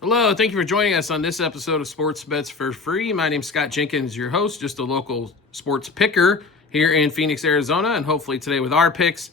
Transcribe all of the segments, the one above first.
Hello, thank you for joining us on this episode of Sports Bets for Free. My name's Scott Jenkins, your host, just a local sports picker here in Phoenix, Arizona, and hopefully today with our picks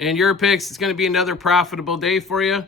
and your picks, it's going to be another profitable day for you.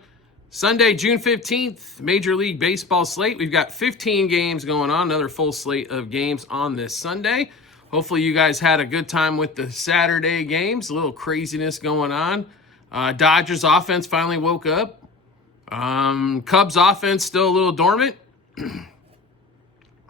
Sunday, June 15th, Major League Baseball slate. We've got 15 games going on, another full slate of games on this Sunday. Hopefully you guys had a good time with the Saturday games, a little craziness going on. Dodgers offense finally woke up. Cubs offense still a little dormant.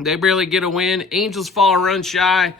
They barely get a win. Angels fall a run shy.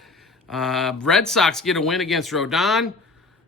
Red Sox get a win against Rodon.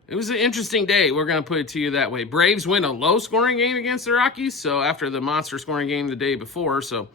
It was an interesting day. We're going to put it to you that way. Braves win a low-scoring game against the Rockies, so after the monster-scoring game the day before. So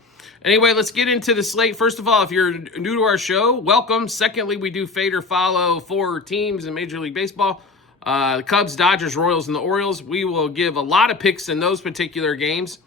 anyway, let's get into the slate. First of all, if you're new to our show, welcome. Secondly, we do fade or follow 4 teams in Major League Baseball. The Cubs, Dodgers, Royals, and the Orioles. We will give a lot of picks in those particular games.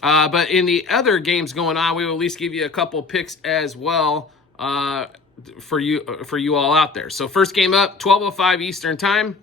But in the other games going on, we will at least give you a couple picks as well for you all out there. So first game up, 12:05 Eastern Time.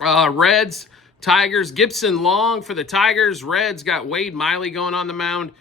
Reds, Tigers, Gibson Long for the Tigers. Reds got Wade Miley going on the mound.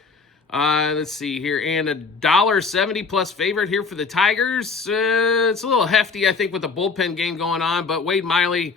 Let's see here, and $1.70 plus favorite here for the Tigers. It's a little hefty, I think, with the bullpen game going on, but Wade Miley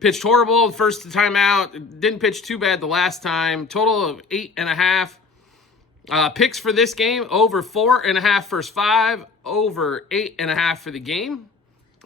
pitched horrible the first time out. Didn't pitch too bad the last time. Total of 8.5. Picks for this game, over 4.5 first 5, over 8.5 for the game.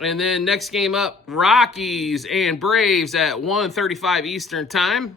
And then next game up, Rockies and Braves at 1:35 Eastern Time.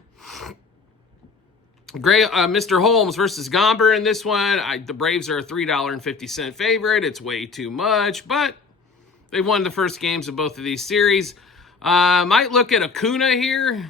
Mr. Holmes versus Gomber in this one. The Braves are a $3.50 favorite. It's way too much, but they won the first games of both of these series. Might look at Acuna here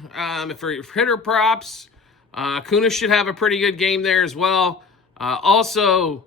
for hitter props. Acuna should have a pretty good game there as well. Also,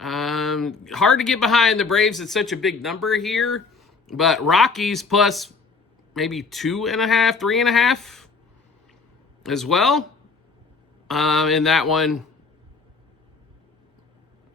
hard to get behind the Braves at such a big number here, but Rockies plus maybe 2.5, 3.5 as well. In that one.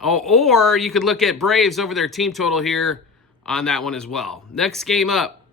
Or you could look at Braves over their team total here on that one as well. Next game up,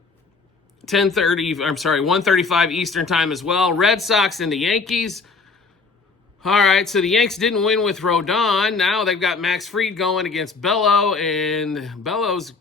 1:35 Eastern Time as well. Red Sox and the Yankees. All right, so the Yanks didn't win with Rodon. Now they've got Max Fried going against Bello, and Bellows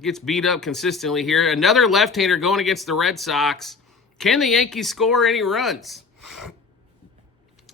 gets beat up consistently here. Another left-hander going against the Red Sox. Can the Yankees score any runs?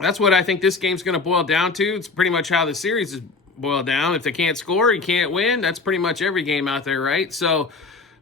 That's what I think this game's going to boil down to. It's pretty much how the series is boiled down. If they can't score, you can't win. That's pretty much every game out there, right? So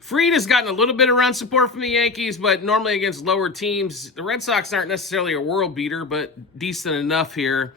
Fried has gotten a little bit of run support from the Yankees, but normally against lower teams. The Red Sox aren't necessarily a world beater, but decent enough here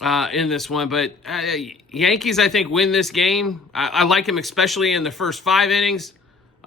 in this one. But Yankees, I think, win this game. I like them especially in the first 5 innings.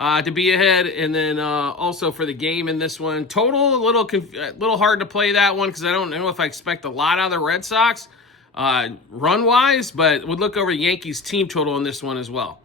To be ahead, and then also for the game in this one. Total, a little hard to play that one because I don't know if I expect a lot out of the Red Sox run-wise, but would look over the Yankees team total in this one as well.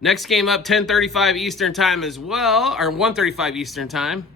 Next game up, 10:35 Eastern Time as well, or 1:35 Eastern Time.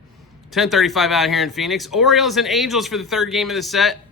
10:35 out here in Phoenix. Orioles and Angels for the third game of the set.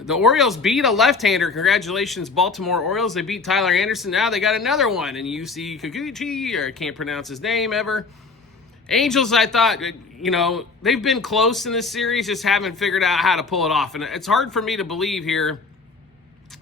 The Orioles beat a left-hander. Congratulations, Baltimore Orioles. They beat Tyler Anderson. Now they got another one. And UC Kikuchi, or I can't pronounce his name ever. Angels, I thought, they've been close in this series, just haven't figured out how to pull it off. And it's hard for me to believe here,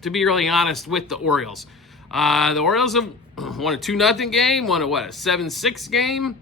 to be really honest, with the Orioles. The Orioles have won a 2-0 game, won a 7-6 game,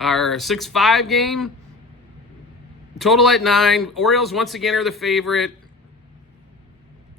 or a 6-5 game. Total at 9. Orioles, once again, are the favorite.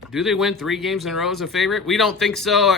Do they win 3 games in a row as a favorite? We don't think so.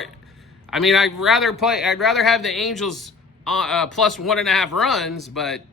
I'd rather have the Angels plus 1.5 runs, but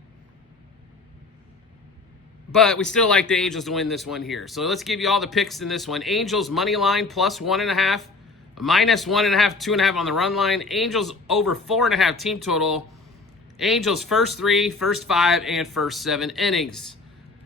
we still like the Angels to win this one here. So let's give you all the picks in this one. Angels money line plus 1.5, minus 1.5, 2.5 on the run line. Angels over 4.5 team total. Angels first 3, first 5, and first 7 innings.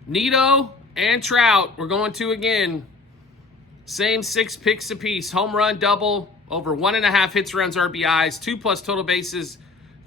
Nito and Trout, we're going to again. Same 6 picks apiece. Home run, double, over 1.5 hits, runs, RBIs, 2+ total bases,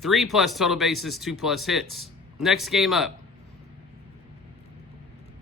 3+ total bases, 2+ hits. Next game up.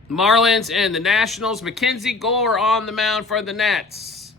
Marlins and the Nationals. Mackenzie Gore on the mound for the Nats.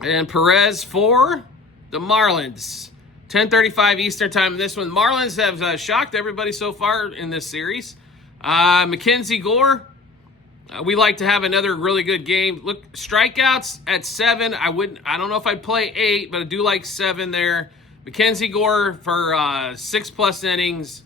And Perez for the Marlins. 10:35 Eastern Time in this one. Marlins have shocked everybody so far in this series. Mackenzie Gore, We like to have another really good game. Look, strikeouts at 7. I don't know if I'd play 8, but I do like 7 there. Mackenzie Gore for 6+ innings.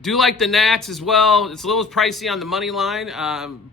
Do like the Nats as well. It's a little pricey on the money line,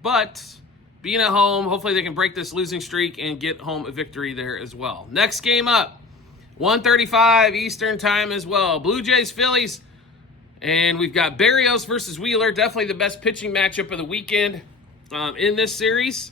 but being at home, hopefully they can break this losing streak and get home a victory there as well. Next game up, 1:35 Eastern time as well. Blue Jays, Phillies, and we've got Berrios versus Wheeler. Definitely the best pitching matchup of the weekend in this series.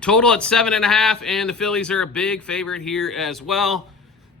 Total at 7.5, and the Phillies are a big favorite here as well.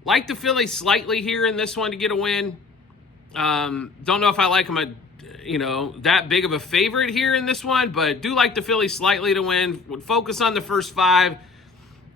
Like the Phillies slightly here in this one to get a win. Don't know if I like them that big of a favorite here in this one, but do like the Phillies slightly to win. Would focus on the first 5.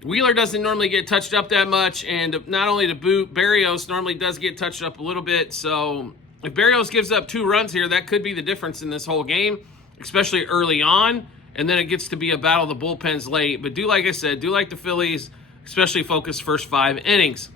Wheeler doesn't normally get touched up that much, and not only to boot, Berrios normally does get touched up a little bit. So if Berrios gives up 2 runs here, that could be the difference in this whole game, especially early on, and then it gets to be a battle of the bullpens late. But like I said, do like the Phillies, especially focus first 5 innings.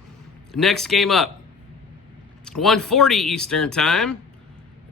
Next game up, 1:40 Eastern time.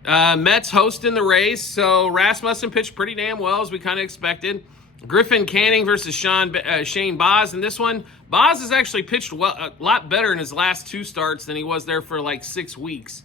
Mets hosting the Rays, so Rasmussen pitched pretty damn well as we kind of expected. Griffin Canning versus Shane Baz in this one. Baz has actually pitched a lot better in his last 2 starts than he was there for like 6 weeks,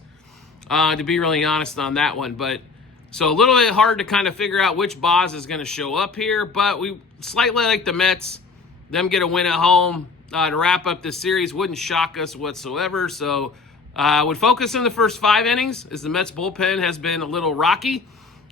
to be really honest on that one. But so a little bit hard to kind of figure out which Baz is going to show up here, but we slightly like the Mets. Them get a win at home to wrap up this series wouldn't shock us whatsoever. So would focus on the first 5 innings, as the Mets bullpen has been a little rocky,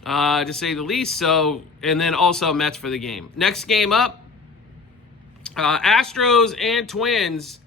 to say the least. So, and then also Mets for the game. Next game up, Astros and Twins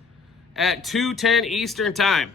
at 2:10 Eastern time.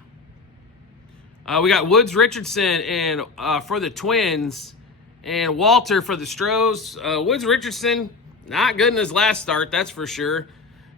We got Woods Richardson and for the Twins, and Walter for the Stros. Woods Richardson, not good in his last start, that's for sure.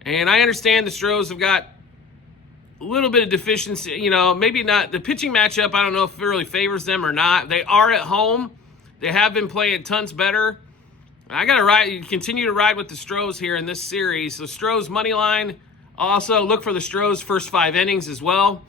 And I understand the Stros have got a little bit of deficiency, maybe not. The pitching matchup, I don't know if it really favors them or not. They are at home. They have been playing tons better. I got to continue to ride with the Stros here in this series. So Stros money line. Also look for the Stros first 5 innings as well.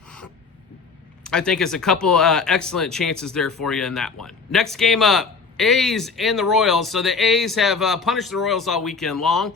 I think there's a couple excellent chances there for you in that one. Next game up, A's and the Royals. So the A's have punished the Royals all weekend long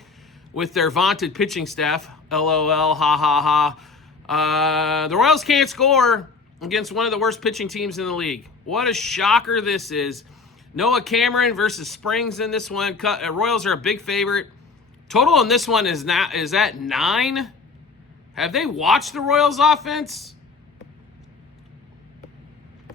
with their vaunted pitching staff. LOL, ha ha ha. The Royals can't score against one of the worst pitching teams in the league. What a shocker this is. Noah Cameron versus Springs in this one. Royals are a big favorite. Total on this one is at 9. Have they watched the Royals offense?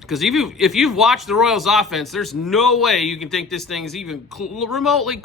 Because if you've watched the Royals offense, there's no way you can think this thing is even remotely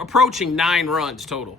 approaching 9 runs total.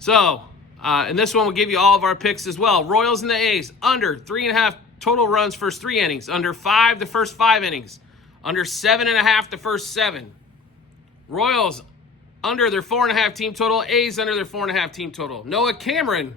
So, and this one will give you all of our picks as well. Royals and the A's, under 3.5 total runs first 3 innings, under 5 the first 5 innings, under 7.5 the first 7. Royals under their 4.5 team total, A's under their 4.5 team total. Noah Cameron,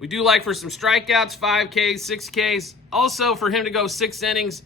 we do like for some strikeouts, 5Ks, 6Ks. Also for him to go 6 innings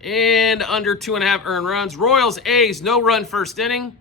and under 2.5 earned runs. Royals, A's, no run first inning.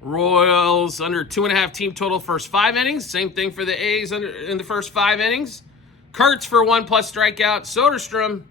Royals under 2.5 team total first 5 innings. Same thing for the A's in the first 5 innings. Kurtz for 1+ strikeout. Soderstrom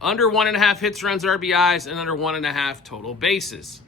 under 1.5 hits, runs, RBIs, and under 1.5 total bases.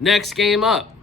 Next game up,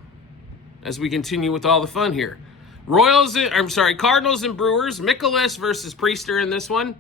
as we continue with all the fun here. Cardinals and Brewers. Mikolas versus Priester in this one.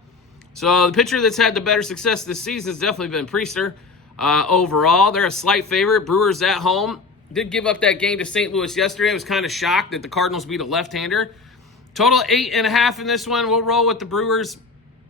So the pitcher that's had the better success this season has definitely been Priester. Overall, they're a slight favorite. Brewers at home. Did give up that game to St. Louis yesterday. I was kind of shocked that the Cardinals beat a left-hander. Total 8.5 in this one. We'll roll with the Brewers.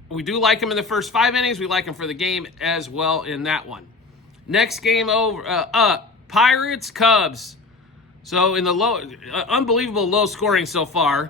We do like them in the first 5 innings. We like them for the game as well in that one. Next game up, Pirates, Cubs. So in the unbelievable low scoring so far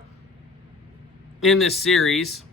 in this series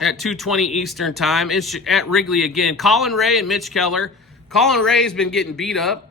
at 2:20 Eastern time. It's at Wrigley again. Colin Ray and Mitch Keller. Colin Ray has been getting beat up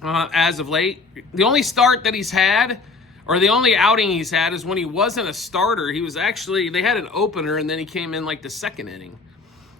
as of late. The only start that he's had, or the only outing he's had, is when he wasn't a starter. He was actually, they had an opener, and then he came in like the 2nd inning.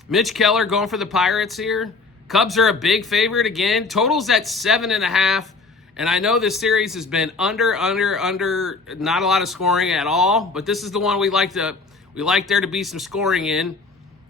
Mitch Keller going for the Pirates here. Cubs are a big favorite again. Total's at 7.5. And I know this series has been under, not a lot of scoring at all, but this is the one we like there to be some scoring in.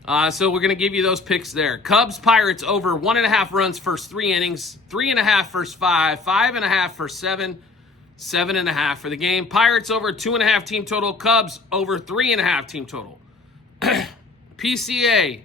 So we're going to give you those picks there. Cubs, Pirates over 1.5 runs first 3 innings, 3.5 first 5, 5.5 first 7, 7.5 for the game. Pirates over 2.5 team total. Cubs over 3.5 team total. PCA,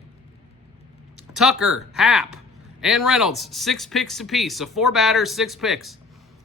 Tucker, Happ, and Reynolds, 6 picks apiece. So 4 batters, 6 picks.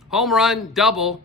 Home run, double,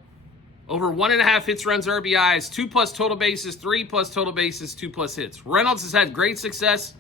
over 1.5 hits, runs, RBIs, 2+ total bases, 3+ total bases, 2+ hits. Reynolds has had great success,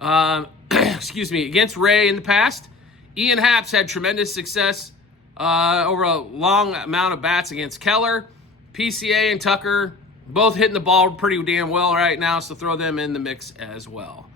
against Ray in the past. Ian Happ's had tremendous success over a long amount of bats against Keller. PCA and Tucker both hitting the ball pretty damn well right now, so throw them in the mix as well.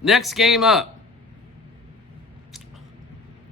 Next game up,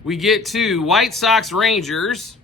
we get to White Sox Rangers.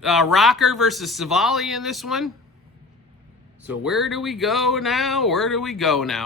Rocker versus Savali in this one. So where do we go now?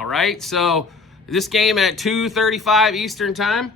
Right? So this game at 2:35 Eastern time.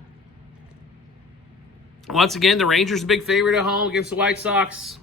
Once again, the Rangers a big favorite at home against the White Sox.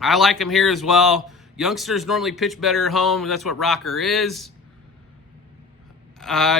I like them here as well. Youngsters normally pitch better at home. That's what Rocker is.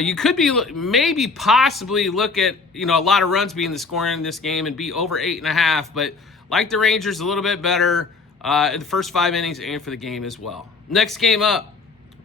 You could be possibly look at a lot of runs being the scoring in this game and be over 8.5, but like the Rangers a little bit better in the first 5 innings and for the game as well. Next game up,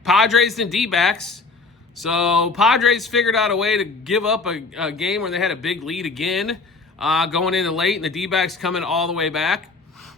Padres and D-backs. So Padres figured out a way to give up a game where they had a big lead again, going into late, and the D-backs coming all the way back.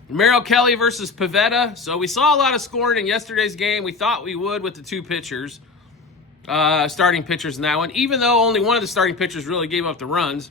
Merrill Kelly versus Pivetta. So we saw a lot of scoring in yesterday's game. We thought we would with the 2 pitchers, starting pitchers in that one, even though only one of the starting pitchers really gave up the runs,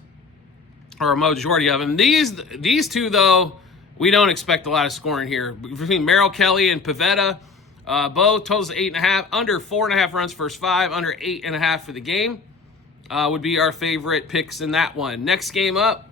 or a majority of them. These two, though, we don't expect a lot of scoring here. Between Merrill Kelly and Pivetta, both totals 8.5, under 4.5 runs first 5, under 8.5 for the game, would be our favorite picks in that one. Next game up,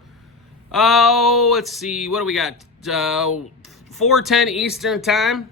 let's see, what do we got? 4:10 Eastern time,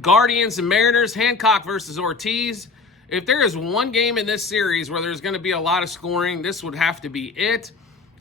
Guardians and Mariners, Hancock versus Ortiz. If there is one game in this series where there's going to be a lot of scoring, this would have to be it.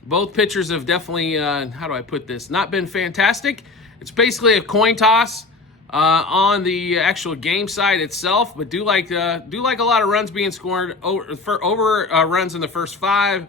Both pitchers have definitely, how do I put this, not been fantastic. It's basically a coin toss on the actual game side itself, but do like a lot of runs being scored, over runs in the first 5,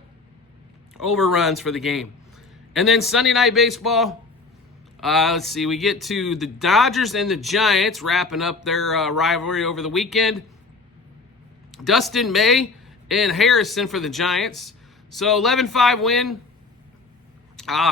over runs for the game. And then Sunday Night Baseball, let's see, we get to the Dodgers and the Giants wrapping up their rivalry over the weekend. Dustin May and Harrison for the Giants. So 11-5 win.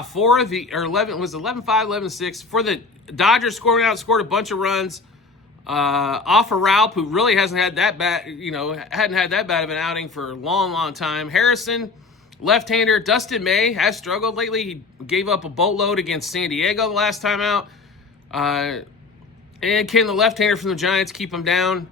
For the 11-5, 11-6 for the Dodgers, scored a bunch of runs off of Raup, who really hasn't had that bad, hadn't had that bad of an outing for a long time. Harrison, left-hander. Dustin May has struggled lately. He gave up a boatload against San Diego the last time out. And can the left-hander from the Giants keep him down?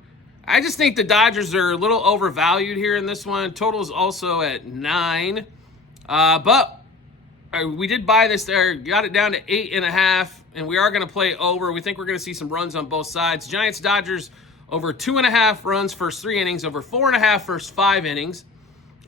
I just think the Dodgers are a little overvalued here in this one. Total is also at 9. But we did buy this there, got it down to 8.5, and we are going to play over. We think we're going to see some runs on both sides. Giants, Dodgers, over 2.5 runs first 3 innings, over 4.5 first 5 innings,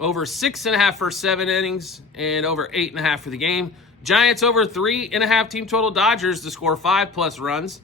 over 6.5 first 7 innings, and over 8.5 for the game. Giants over 3.5 team total. Dodgers to score 5+ runs.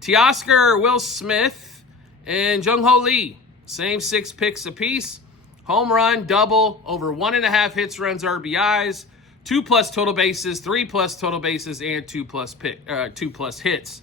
Teoscar, Will Smith, and Jung-Ho Lee, same 6 picks apiece. Home run, double, over 1.5 hits, runs, RBIs, 2+ total bases, 3+ total bases, and 2+ hits.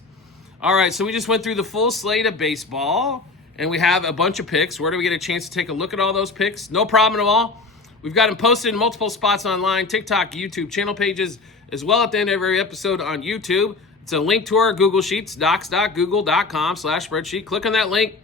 All right, so we just went through the full slate of baseball, and we have a bunch of picks. Where do we get a chance to take a look at all those picks? No problem at all. We've got them posted in multiple spots online, TikTok, YouTube channel pages, as well at the end of every episode on YouTube. It's a link to our Google Sheets, docs.google.com/spreadsheet. Click on that link.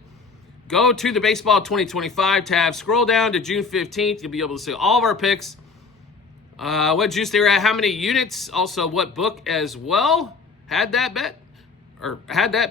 Go to the Baseball 2025 tab. Scroll down to June 15th. You'll be able to see all of our picks. What juice they were at, how many units, also what book as well had that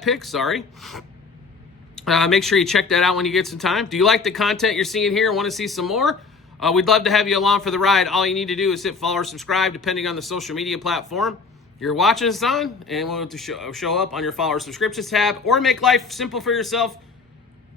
pick, sorry. Make sure you check that out when you get some time. Do you like the content you're seeing here and want to see some more? We'd love to have you along for the ride. All you need to do is hit follow or subscribe, depending on the social media platform you're watching us on, and we'll show up on your follow or subscriptions tab, or make life simple for yourself.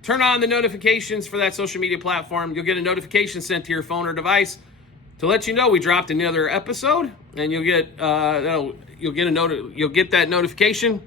Turn on the notifications for that social media platform. You'll get a notification sent to your phone or device to let you know we dropped another episode, and you'll get that notification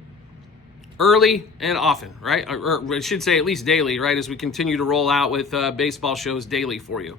early and often, right? Or I should say at least daily, right? As we continue to roll out with baseball shows daily for you.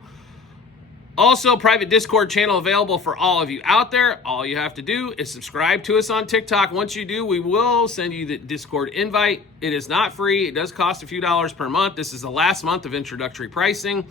Also, private Discord channel available for all of you out there. All you have to do is subscribe to us on TikTok. Once you do, we will send you the Discord invite. It is not free. It does cost a few dollars per month. This is the last month of introductory pricing.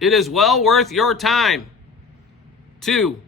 It is well worth your time to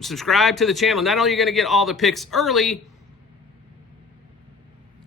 subscribe to the channel. Not only are you going to get all the picks early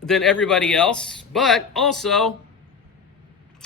than everybody else, but also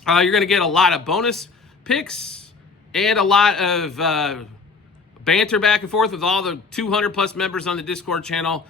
you're going to get a lot of bonus picks and a lot of banter back and forth with all the 200 plus members on the Discord channel.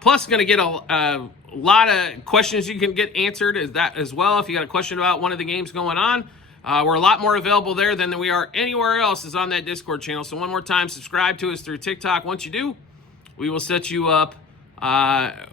Plus, going to get a lot of questions you can get answered as well. If you got a question about one of the games going on, we're a lot more available there than we are anywhere else is on that Discord channel. So one more time, subscribe to us through TikTok. Once you do, we will set you up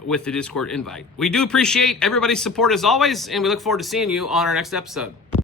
with the Discord invite. We do appreciate everybody's support as always, and we look forward to seeing you on our next episode.